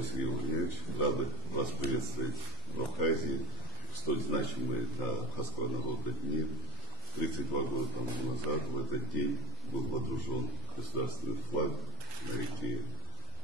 Уважаемый Сергей Владимирович, рады вас приветствовать в Абхазии в столь значимые для абхазского народа дни. 32 года тому назад в этот день был водружен государственный флаг на реке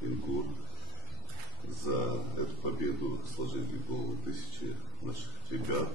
Ингур. За эту победу сложили головы тысячи наших ребят.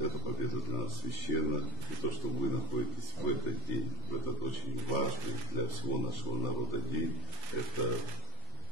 Эта победа для нас священна. И то, что вы находитесь в этот день, в этот очень важный для всего нашего народа день, это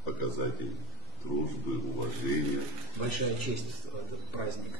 показатель дружбы, уважения. Большая честь в этот праздник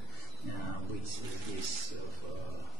быть здесь,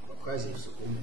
в Абхазии, в Сухуми.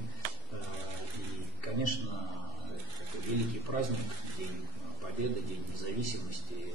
И, конечно, это великий праздник, День Победы, День независимости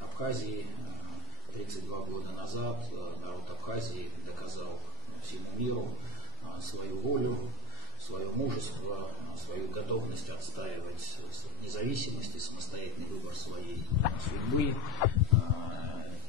Абхазии. 32 года назад народ Абхазии доказал всему миру свою волю, свое мужество, свою готовность отстаивать независимость и самостоятельный выбор своей судьбы.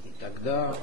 И тогда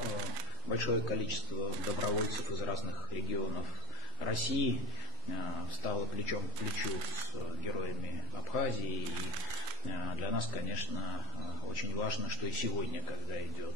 большое количество добровольцев из разных регионов России стало плечом к плечу с героями Абхазии. И для нас, конечно, очень важно, что и сегодня, когда идет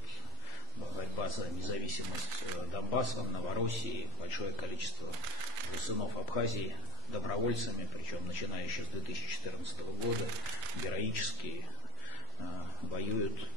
борьба за независимость Донбасса, Новороссии, большое количество сынов Абхазии добровольцами, причем начиная еще с 2014 года, героически воюют,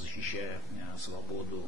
защищая свободу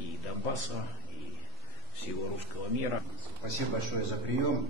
и Донбасса, и всего русского мира. Спасибо большое за прием.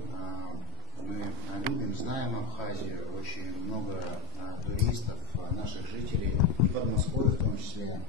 Мы любим, знаем Абхазию, очень много туристов, наших жителей, и Подмосковье в том числе,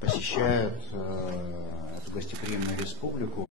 посещают эту гостеприимную республику.